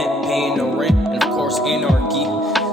payment, paying the rent, and of course anarchy.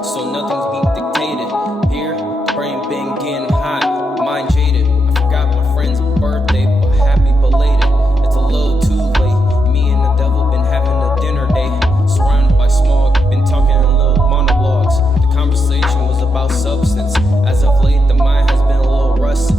So nothing's being dictated. Here, the brain been getting high, mind jaded. I forgot my friend's birthday, but happy belated. It's a little too late. Me and the devil been having a dinner date. Surrounded by smog, been talking in little monologues. The conversation was about substance. As of late, the mind has been a little rusted.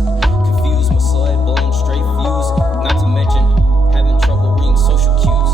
Confused, misled, blown straight fuse. Not to mention, having trouble reading social cues.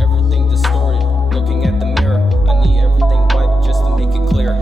Everything distorted, looking at the mirror. I need everything wiped just to make it clear.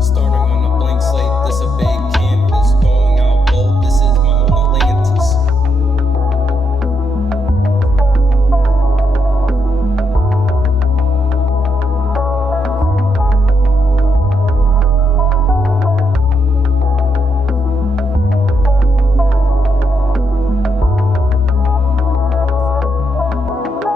Starting on a blank slate, this a big canvas. Going out bold, this is my own Atlantis.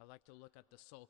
I like to look at the soul.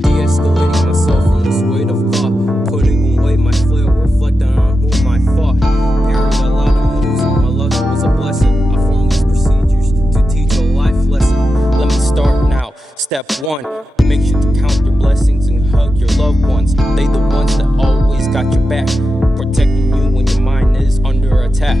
De-escalating myself from this weight of thought, putting away my flail, reflecting on whom I fought. Parried a lot of moves, my luck was a blessing. I formed these procedures to teach a life lesson. Let me start now. Step 1, make sure to count your blessings and hug your loved ones. They the ones that always got your back, protecting you when your mind is under attack.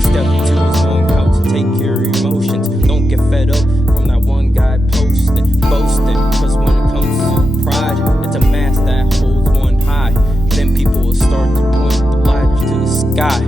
Step 2 is knowing how to take care of your emotions. Don't get fed up from that one guy posting, boasting, cause when it comes to pride, it's a mask that holds one high. Then people will start to point the lighters to the sky.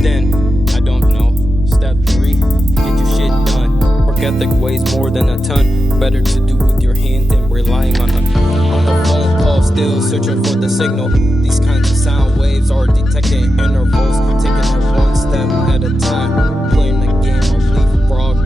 Then, I don't know, step 3, get your shit done. Work ethic weighs more than a ton. Better to do with your hand than relying on a phone call, still searching for the signal. These kinds of sound waves are detecting intervals, taking it one step at a time. Playing the game of leapfrog,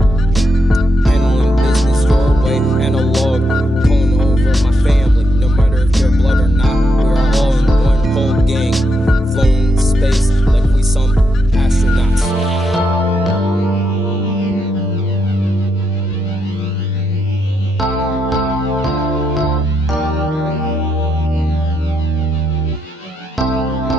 handling business your way, analog, pulling over my family. No matter if they're blood or not, we're all in one whole gang, floating in space like we some astronauts.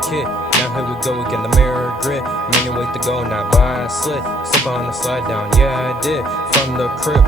Kid. Now here we go again, the mirror grid. Many way to go, not by a slit. Slip on the slide down, yeah I did. From the crib,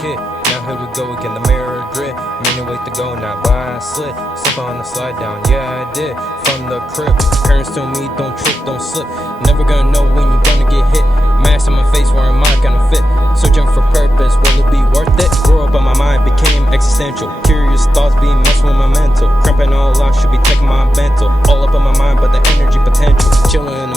kid. Now here we go again, the mirror grid. Many way to go, not by a slit. Slip on the slide down, yeah I did. From the crib, parents told me don't trip, don't slip. Never gonna know when you're gonna get hit. Mask on my face, where am I gonna fit? Searching for purpose, will it be worth it? Grew up on my mind, became existential. Curious thoughts being messed with my mental. Cramping all out, should be taking my mental. All up in my mind, but the energy potential. Chilling in the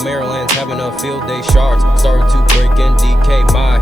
Mirrorland, having a field day. Shards started to break and decay. My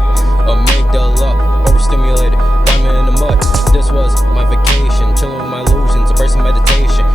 amygdala overstimulated, diamond in the mud. This was my vacation, chilling with my illusions, embracing meditation.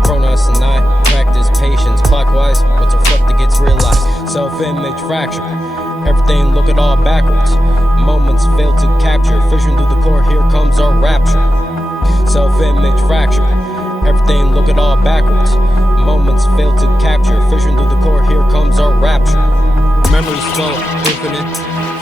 Cronus and I practice patience. Clockwise, what's reflected gets realized. Self-image fracture. Everything look at all backwards. Moments fail to capture. Vision through the core, here comes our rapture. Self-image fracture. Everything look at all backwards. Moments fail to capture. Vision through the core, here comes our rapture. Memories flow, infinite.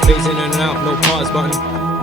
Phasing in and out, no pause button.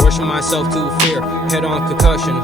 Rushing myself to fear, head on concussion,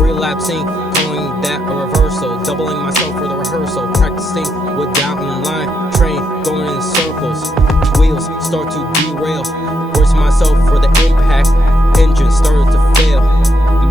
relapsing, calling that a reversal, doubling myself for the rehearsal, practicing with downline, train going in circles, wheels start to derail, bracing myself for the impact, engine started to fail,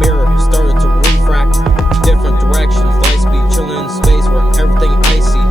mirror started to refract, different directions, light speed, chilling in space where everything icy,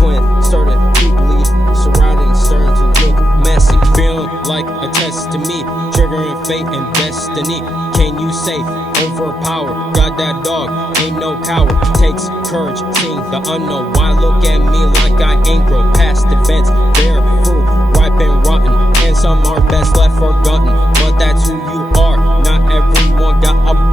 twin started to bleed, surroundings starting to look messy, feeling like a test to me, triggering fate and destiny. Can you say overpower? Got that dog, ain't no coward. Takes courage, seeing the unknown. Why look at me like I ain't grown? Past events, bear fruit, ripe and rotten, and some are best left forgotten. But that's who you are. Not everyone got a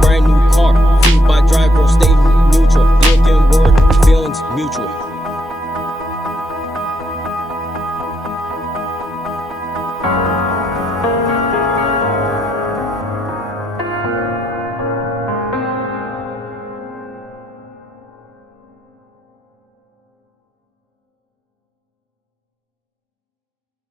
brand new car. Fueled by drive, girl, stay neutral. Looking word, feelings mutual.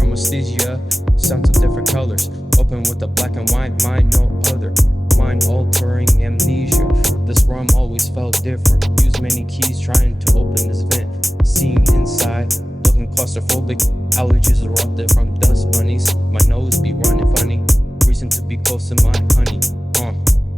Anesthesia, sounds of different colors, open with the black and white, mind no other, mind altering amnesia. This rum always felt different, used many keys trying to open this vent, seeing inside, looking claustrophobic, allergies erupted from dust bunnies, my nose be running funny, reason to be close to my honey,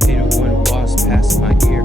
hated when it was past my ear,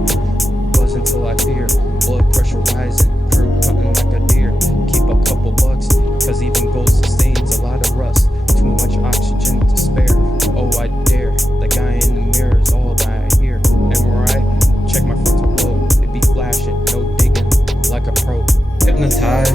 buzz until I fear, blood pressure rising, curb cutting like a deer, keep a couple bucks, cause even gold sustains a lot of rust, too much oxygen to spare, oh I dare, the guy in the mirror is all that I hear, am I right? Check my frontal lobe, it be flashing, no digging, like a pro. Hypnotized,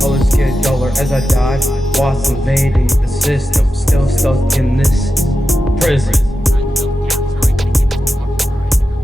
colors get duller as I die, wasps invading the system, still stuck in this prison.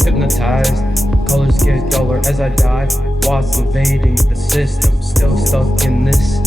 Hypnotized, colors get duller as I die, wasps invading the system, still stuck in this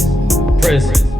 prison.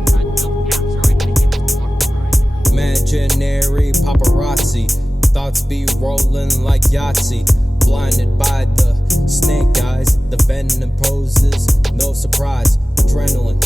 Imaginary paparazzi, thoughts be rolling like Yahtzee, blinded by the snake eyes, the venom poses, no surprise, adrenaline,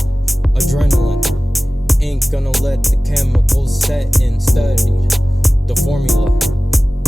ain't gonna let the chemicals set in, studied the formula,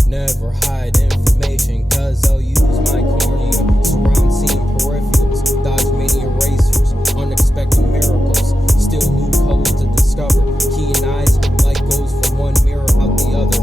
never hide information, cause I'll use my cornea, surround scene peripherals, dodge many erasers, unexpected miracles, still new colors to discover, keen eyes, light goes from one mirror out the other,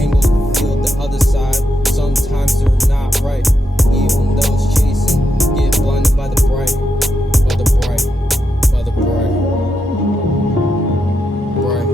angles reveal the other side, sometimes they're not right, even those chasing get blinded by the bright, by the bright, by the bright, bright.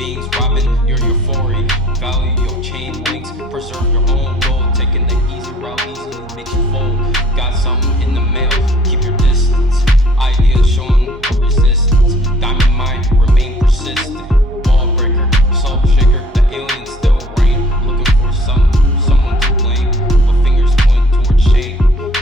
beings robbing your euphoria. Value your chain links, preserve your own gold. Taking the easy route easily makes you fold. Got something in the mail, keep your distance. Ideas showing no resistance. Diamond mind, remain persistent. Wall breaker, soul shaker, the aliens still reign. Looking for someone to blame, but fingers point towards shame.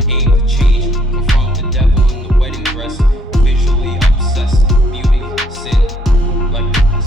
Aim to change, confront the devil in the wedding dress. Visually obsessed, beauty, sin, like this.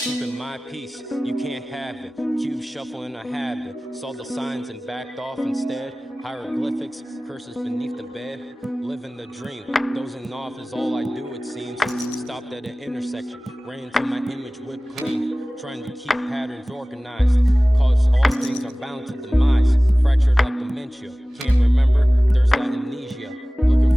Keeping my peace, you can't have it. Cube shuffling a habit. Saw the signs and backed off instead. Hieroglyphics, curses beneath the bed. Living the dream, dozing off is all I do it seems. Stopped at an intersection, ran into my image whipped clean. Trying to keep patterns organized. Cause all things are bound to demise. Fractured like dementia, can't remember, there's that amnesia. Looking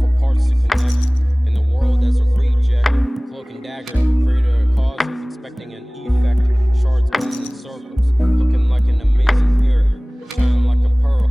for parts to connect. In the world as a reject. Cloak and dagger, created a cause, expecting an effect. Shards going in circles, looking like an amazing mirror. Shining like a pearl,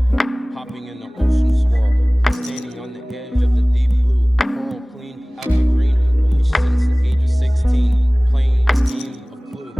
hopping in the ocean swirl. Standing on the edge of the deep blue. Coral clean, algae green, bleached since the age of 16. Playing this game of clue.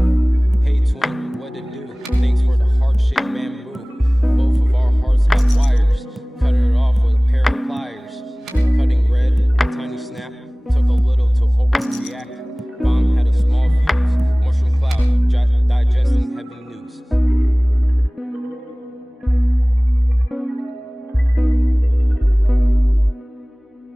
Hey twin, what it do? Thanks for the heart-shaped bamboo. Both of our hearts have wires. Cut it off with a pair of pliers. Cutting red, tiny snap. Took a little to overreact. Bomb had a small fuse. Mushroom cloud, digesting heavy news.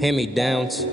Hand-me-downs,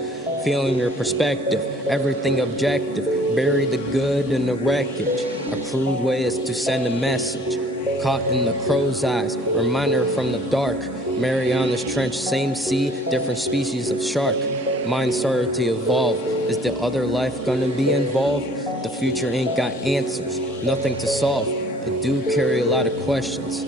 feeling your perspective, everything objective, bury the good in the wreckage. A crude way is to send a message, caught in the crow's eyes, reminder from the dark. Mariana's Trench, same sea, different species of shark. Mind started to evolve, is the other life gonna be involved? The future ain't got answers, nothing to solve. I do carry a lot of questions.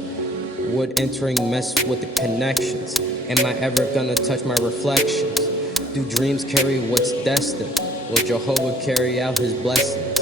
Would entering mess with the connections? Am I ever gonna touch my reflections? Do dreams carry what's destined? Will Jehovah carry out his blessings?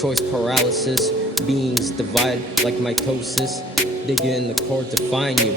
Choice paralysis, beings divide like mitosis. Digging in the core to find you.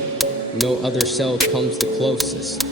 No other cell comes the closest.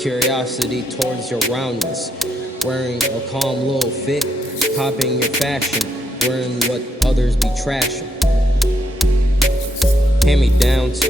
Curiosity towards your roundness. Wearing a calm little fit, copying your fashion, wearing what others be trashing. Hand-me-downs,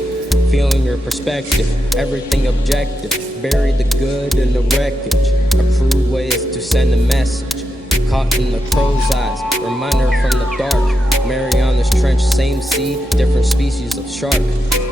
feeling your perspective, everything objective, bury the good in the wreckage. A crude way is to send a message, caught in the crow's eyes, reminder from the dark. Mariana's Trench, same sea, different species of shark.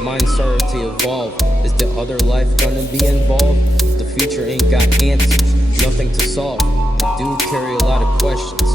Mind started to evolve, is the other life gonna be involved? The future ain't got answers, nothing to solve. I do carry a lot of questions.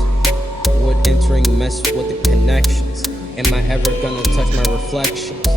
Would entering mess with the connections? Am I ever gonna touch my reflections?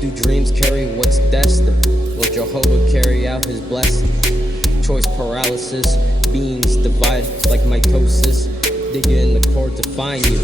Do dreams carry what's destined? Will Jehovah carry out his blessings? choice paralysis. Beings divide like mitosis. Digging in the core to find you.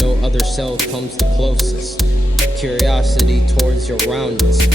No other cell comes the closest. Curiosity towards your roundness.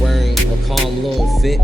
Wearing a calm little fit.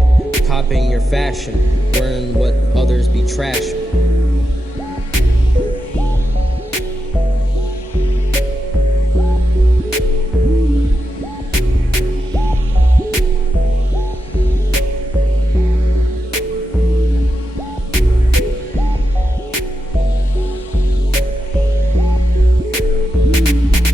Copying your fashion. Wearing what others be trashing.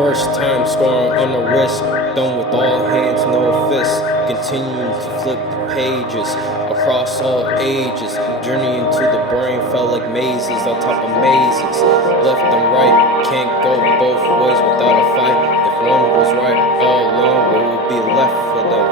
First time scoring on the wrist, done with all hands, no fists. Continuing to flip the pages across all ages. Journey into the brain felt like mazes on top of mazes. Left and right, can't go both ways without a fight. If one was right all along, what would be left for them?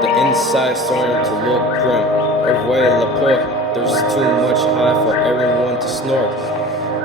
The inside starting to look grim. Away la porte, there's too much high for everyone to snort.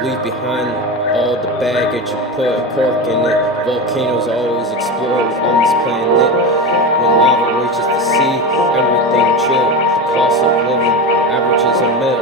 Leave behind all the baggage you put a cork in it. Volcanoes always explode on this planet. When lava reaches the sea, everything chill. The cost of living averages a mil.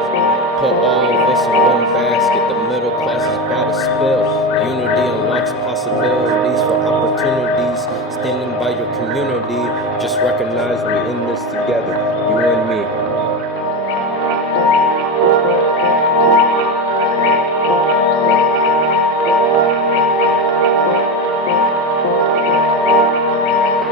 Put all of us in one basket. The middle class is about to spill. Unity unlocks possibilities for opportunities. Standing by your community. Just recognize we're in this together. You and me.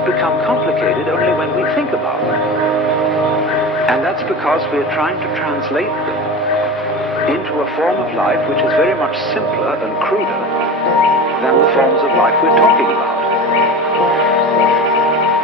Become complicated only when we think about them. And that's because we're trying to translate them into a form of life which is very much simpler and cruder than the forms of life we're talking about.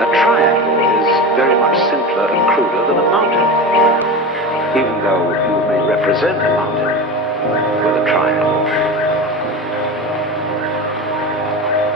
A triangle is very much simpler and cruder than a mountain, even though you may represent a mountain with a triangle.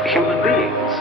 Human beings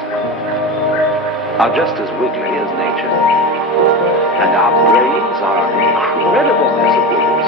are just as wiggly as nature, and our brains are an incredible mess of wiggles,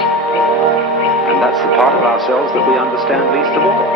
and that's the part of ourselves that we understand least of all.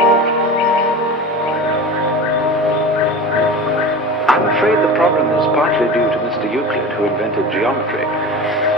I'm afraid the problem is partly due to Mr. Euclid, who invented geometry,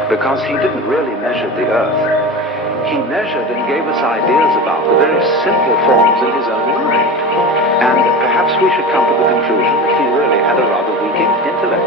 because he didn't really measure the Earth. He measured and gave us ideas about the very simple forms in his own mind, and perhaps we should come to the conclusion that he really had a rather weak intellect.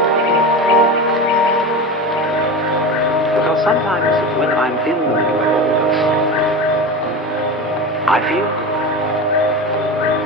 Because sometimes when I'm in the middle of all this, I feel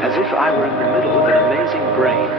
as if I were in the middle of an amazing brain.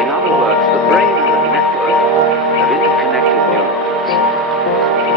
In other words, the brain is a network of interconnected neurons.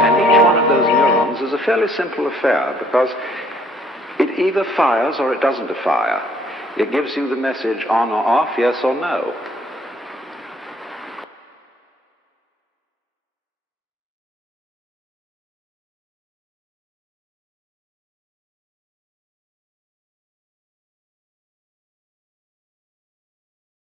And each one of those neurons is a fairly simple affair, because it either fires or it doesn't fire. It gives you the message on or off, yes or no.